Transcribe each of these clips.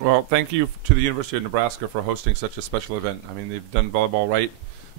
Well, thank you to the University of Nebraska for hosting such a special event. I mean, they've done volleyball right.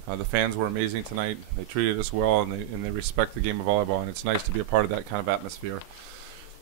The fans were amazing tonight. They treated us well, and they respect the game of volleyball, and it's nice to be a part of that kind of atmosphere.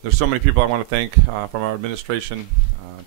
There's so many people I want to thank, from our administration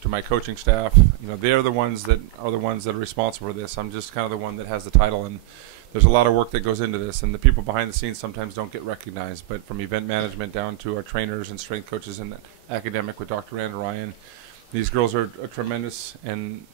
to my coaching staff. You know, they're the ones that are responsible for this. I'm just kind of the one that has the title, and there's a lot of work that goes into this, and the people behind the scenes sometimes don't get recognized. But from event management down to our trainers and strength coaches and academic with Dr. Rand Ryan, these girls are tremendous, and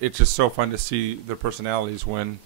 it's just so fun to see their personalities when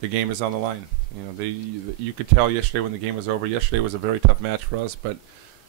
the game is on the line. You know, you could tell yesterday when the game was over. Yesterday was a very tough match for us, but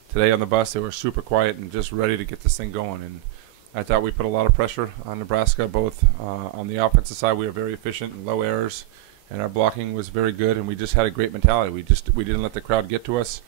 today on the bus they were super quiet and just ready to get this thing going. And I thought we put a lot of pressure on Nebraska, both on the offensive side. We were very efficient and low errors, and our blocking was very good, and we just had a great mentality. We didn't let the crowd get to us.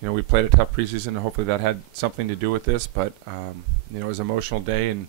You know, we played a tough preseason, and hopefully that had something to do with this. But you know, it was an emotional day, and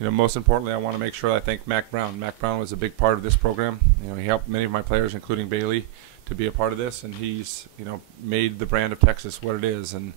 you know, most importantly, I want to make sure I thank Mac Brown. Mac Brown was a big part of this program. You know, he helped many of my players, including Bailey, to be a part of this, and he's, you know, made the brand of Texas what it is. And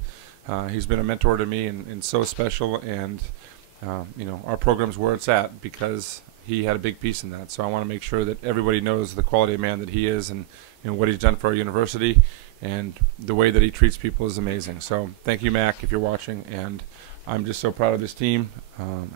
he's been a mentor to me, and so special. And you know, our program's where it's at because he had a big piece in that. So I want to make sure that everybody knows the quality of man that he is, and you know what he's done for our university, and the way that he treats people is amazing. So thank you, Mac, if you're watching. And I'm just so proud of this team,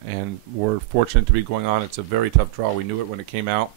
and we're fortunate to be going on. It's a very tough draw. We knew it when it came out,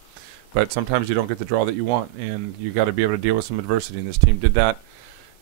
but sometimes you don't get the draw that you want, and you got to be able to deal with some adversity, and this team did that.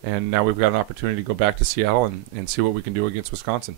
And now we've got an opportunity to go back to Seattle and see what we can do against Wisconsin.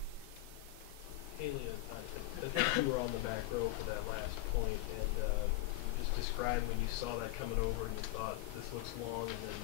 Haley, I think you were on the back row for that last point, and you just described when you saw that coming over and you thought this looks long, and then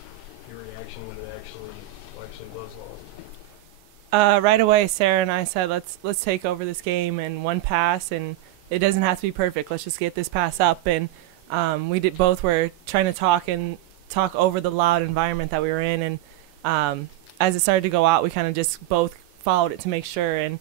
your reaction when it actually was long. Right away, Sarah and I said, let's take over this game in one pass, and it doesn't have to be perfect. Let's just get this pass up. And both were trying to talk over the loud environment that we were in. And as it started to go out, we kind of just both followed it to make sure. And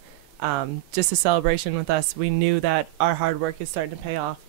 just a celebration with us, we knew that our hard work is starting to pay off.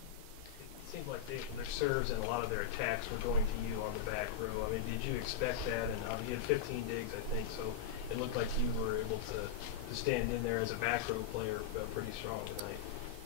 It seemed like their serves and a lot of their attacks were going to you on the back row. I mean, did you expect that? And you had 15 digs, I think, so it looked like you were able to stand in there as a back row player pretty strong tonight.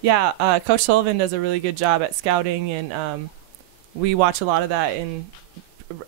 Yeah, Coach Sullivan does a really good job at scouting, and we watch a lot of that in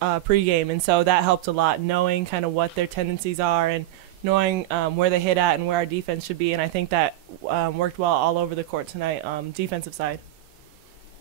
pregame, and so that helped a lot, knowing kind of what their tendencies are and knowing where they hit at and where our defense should be, and I think that worked well all over the court tonight, defensive side.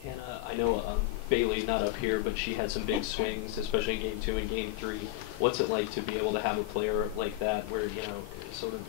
And I know Bailey, not up here, but she had some big swings, especially in Game 2 and Game 3. What's it like to be able to have a player like that where, you know, sort of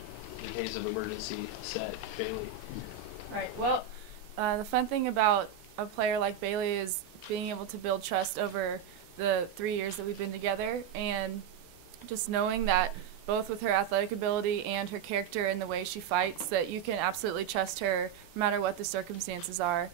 in case of emergency set, Bailey? Right. Well, the fun thing about a player like Bailey is being able to build trust over the 3 years that we've been together, and just knowing that both with her athletic ability and her character and the way she fights, that you can absolutely trust her no matter what the circumstances are.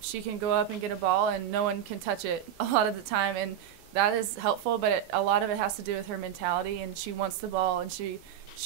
She can go up and get a ball and no one can touch it a lot of the time, and that is helpful, but a lot of it has to do with her mentality, and she wants the ball, and she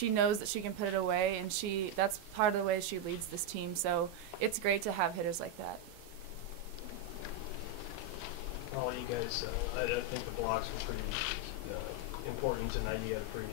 knows that she can put it away, and that's part of the way she leads this team. So it's great to have hitters like that. All you guys, I think the blocks were pretty important tonight. You had a pretty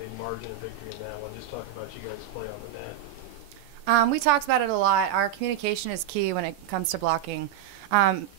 big margin of victory in that one. Just talk about you guys' play on the net. We talked about it a lot. Our communication is key when it comes to blocking.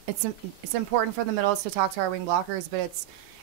It's important for the middles to talk to our wing blockers, but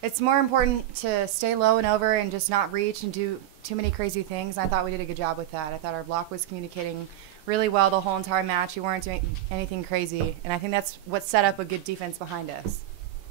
it's more important to stay low and over and just not reach and do too many crazy things. I thought we did a good job with that. I thought our block was communicating really well the whole entire match. You weren't doing anything crazy, and I think that's what set up a good defense behind us.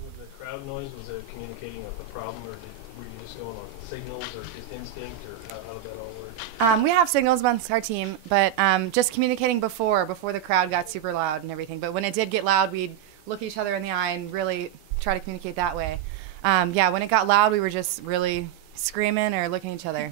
Was the crowd noise, was it communicating a problem, or were you just going on signals or just instinct, or how did that all work? We have signals amongst our team, but just communicating before the crowd got super loud and everything. But when it did get loud, we'd look each other in the eye and really try to communicate that way. Yeah, when it got loud, we were just really screaming or looking at each other.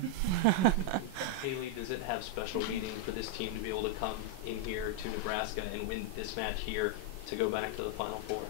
Haley, does it have special meaning for this team to be able to come in here to Nebraska and win this match here to go back to the Final Four?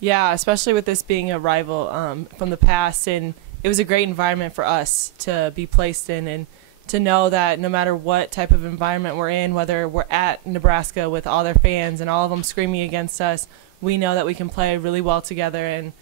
Yeah, especially with this being a rival from the past, and it was a great environment for us to be placed in, and to know that no matter what type of environment we're in, whether we're at Nebraska with all their fans and all of them screaming against us, we know that we can play really well together and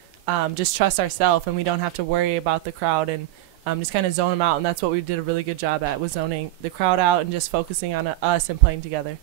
just trust ourselves, and we don't have to worry about the crowd. And just kind of zone them out, and that's what we did a really good job at, was zoning the crowd out and just focusing on us and playing together.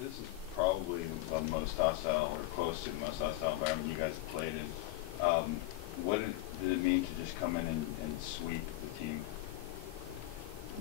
This is probably the most hostile, or close to the most hostile environment you guys have played in. What did it mean to just come in and sweep the team?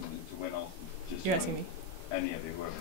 To win all, just You're asking me? Any of you, whoever.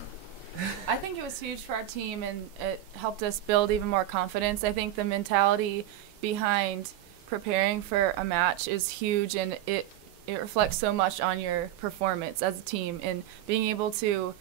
I think it was huge for our team, and it helped us build even more confidence. I think the mentality behind preparing for a match is huge, and it reflects so much on your performance as a team, and being able to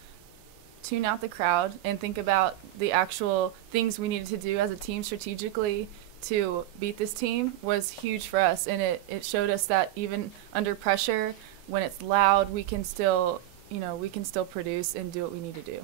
tune out the crowd and think about the actual things we needed to do as a team strategically to beat this team was huge for us, and it showed us that even under pressure, when it's loud, we can still produce and do what we need to do.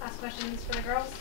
Last questions for the girls?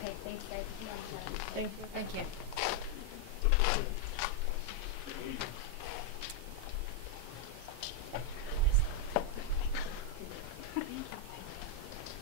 Okay, thanks guys. Thank you. Thank you.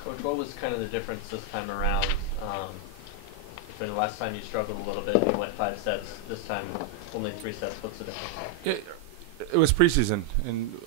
Coach, what was kind of the difference this time around? For the last time you struggled a little bit, you went 5 sets. This time, only 3 sets. What's the difference? It was preseason, and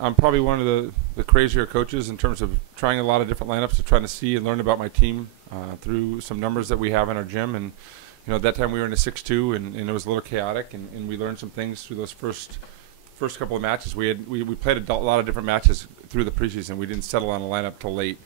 I'm probably one of the crazier coaches in terms of trying a lot of different lineups to try to see and learn about my team through some numbers that we have in our gym. And at that time we were in a 6-2, and it was a little chaotic, and we learned some things through those first couple of matches. We played a lot of different matches through the preseason. We didn't settle on a lineup till late,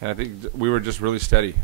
and I think we were just really steady.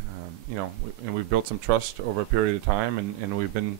And we've built some trust over a period of time, and we've been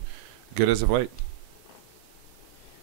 good as of late.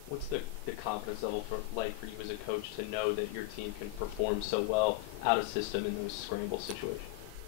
What's the confidence level like for you as a coach to know that your team can perform so well out of system in those scramble situations?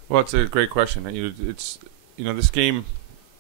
Well, it's a great question. This game,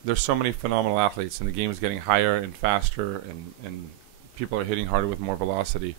there's so many phenomenal athletes, and the game is getting higher and faster, and people are hitting harder with more velocity.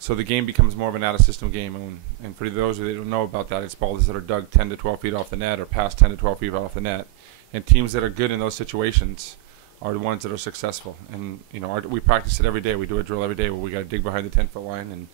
So the game becomes more of an out-of-system game, and for those that don't know about that, it's balls that are dug 10 to 12 feet off the net or past 10 to 12 feet off the net. And teams that are good in those situations are the ones that are successful. And we practice it every day. We do a drill every day where we got to dig behind the 10-foot line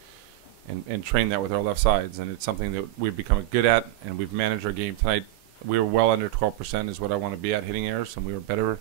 and train that with our left sides. And it's something that we've become good at, and we've managed our game tonight. We were well under 12% is what I want to be at hitting errors, and we were better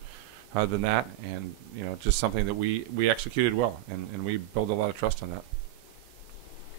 than that. And just something that we executed well, and we build a lot of trust on that.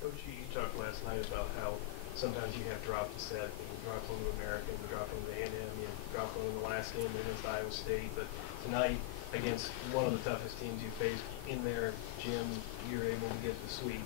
Coach, you talked last night about how sometimes you have dropped a set. You dropped one to American, you dropped one to A&M, you dropped one in the last game against Iowa State. But tonight, against one of the toughest teams you faced in their gym, you were able to get the sweep.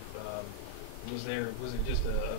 Was it just a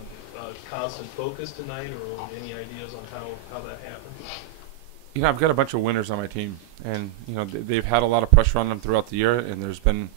constant focus tonight, or any ideas on how that happened? I've got a bunch of winners on my team, and they've had a lot of pressure on them throughout the year, and there's been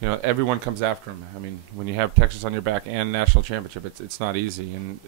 everyone comes after them. I mean, when you have Texas on your back and national championship, it's not easy, and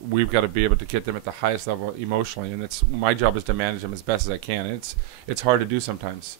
we've got to be able to get them at the highest level emotionally, and my job is to manage them as best as I can. It's hard to do sometimes,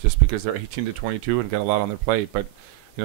just because they're 18 to 22 and got a lot on their plate. But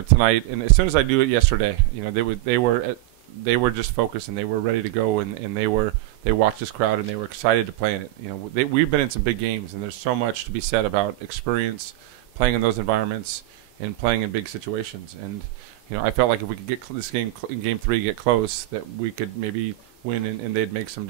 tonight, and as soon as I do it yesterday, they were just focused, and they were ready to go, and they watched this crowd, and they were excited to play in it. We've been in some big games, and there's so much to be said about experience, playing in those environments, and playing in big situations. And I felt like if we could get this game in Game 3, get close, that we could maybe win, and they'd make some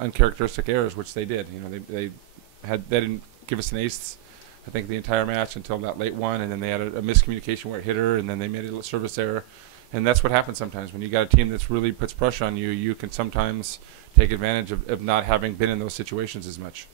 uncharacteristic errors, which they did. They didn't give us an ace, I think, the entire match until that late one, and then they had a miscommunication where it hit her, and then they made a service error. And that's what happens sometimes. When you got a team that's really puts pressure on you, you can sometimes take advantage of not having been in those situations as much.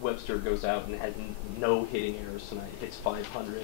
Webster goes out and had no hitting errors tonight, hits 500.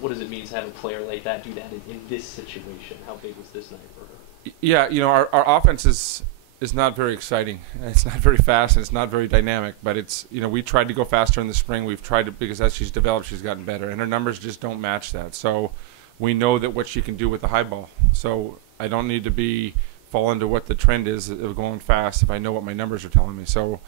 What does it mean to have a player like that do that in this situation? How big was this night for her? Yeah, our offense is not very exciting. It's not very fast, and it's not very dynamic, but it's, we tried to go faster in the spring. We've tried to, because as she's developed, she's gotten better, and her numbers just don't match that. So we know that what she can do with the high ball. So I don't need to fall into what the trend is of going fast if I know what my numbers are telling me. So,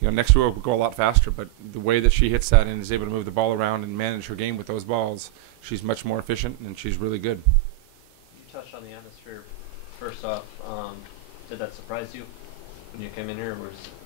next week we'll go a lot faster, but the way that she hits that and is able to move the ball around and manage her game with those balls, she's much more efficient, and she's really good. You touched on the atmosphere. First off, did that surprise you when you came in here?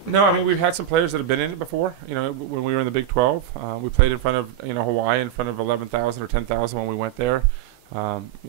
No, we've had some players that have been in it before. When we were in the Big 12, we played in front of Hawaii in front of 11,000 or 10,000 when we went there.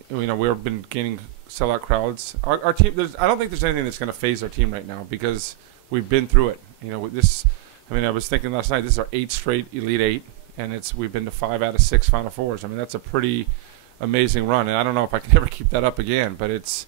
We've been gaining sellout crowds. Our team, I don't think there's anything that's going to phase our team right now, because we've been through it. I mean, I was thinking last night, this is our 8th straight Elite Eight, and we've been to 5 out of 6 Final Fours. I mean, that's a pretty amazing run, and I don't know if I can ever keep that up again, but it's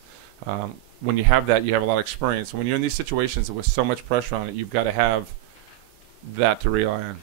when you have that, you have a lot of experience. And when you're in these situations with so much pressure on it, you've got to have that to rely on.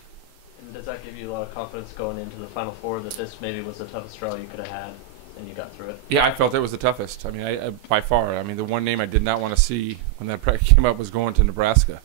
And does that give you a lot of confidence going into the Final Four that this maybe was the toughest straw you could have had and you got through it? Yeah, I felt it was the toughest. I mean, I by far. I mean, the one name I did not want to see when that bracket came up was going to Nebraska,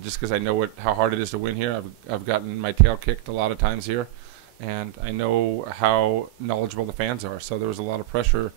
just because I know how hard it is to win here. I've gotten my tail kicked a lot of times here, and I know how knowledgeable the fans are. So there was a lot of pressure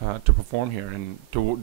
to perform here, and to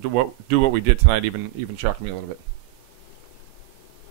do what we did tonight even shocked me a little bit.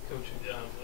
Coach,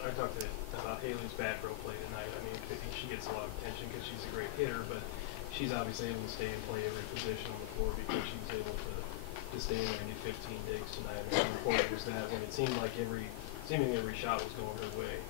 I talked about Haley's back row play tonight. I mean, I think she gets a lot of attention because she's a great hitter, but she's obviously able to stay and play every position on the floor because she was able to stay in there and do 15 digs tonight. I mean, how important was that when it seemed like seemingly every shot was going her way?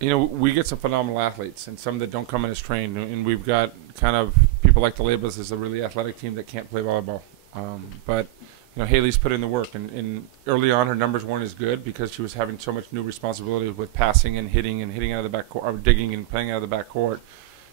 You know, we get some phenomenal athletes, and some that don't come in as trained, and we've got kind of people like to label us as a really athletic team that can't play volleyball. But you know, Haley's put in the work, and early on her numbers weren't as good because she was having so much new responsibility with passing and hitting out of the back court, or digging and playing out of the back court,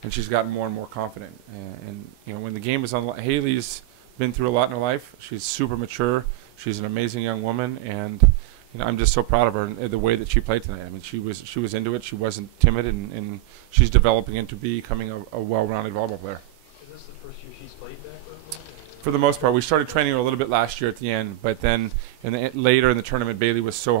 and she's gotten more and more confident. And you know, when the game is on, Haley's been through a lot in her life. She's super mature. She's an amazing young woman, and you know, I'm just so proud of her and the way that she played tonight. I mean, she was into it. She wasn't timid, and she's developing into becoming a well-rounded volleyball player. Is this the first year she's played back row? For the most part, we started training her a little bit last year at the end, but then later in the tournament, Bailey was so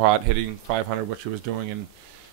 hot, hitting 500, what she was doing,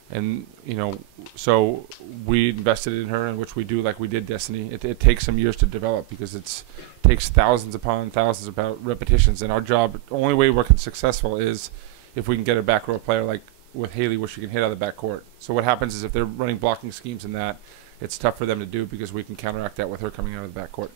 and you know, so we invested in her, and which we do like we did Destiny. It takes some years to develop because it takes thousands upon thousands of repetitions, and our job, the only way we're successful is if we can get a back row player like with Haley where she can hit out of the back court. So what happens is if they're running blocking schemes in that, it's tough for them to do because we can counteract that with her coming out of the back court.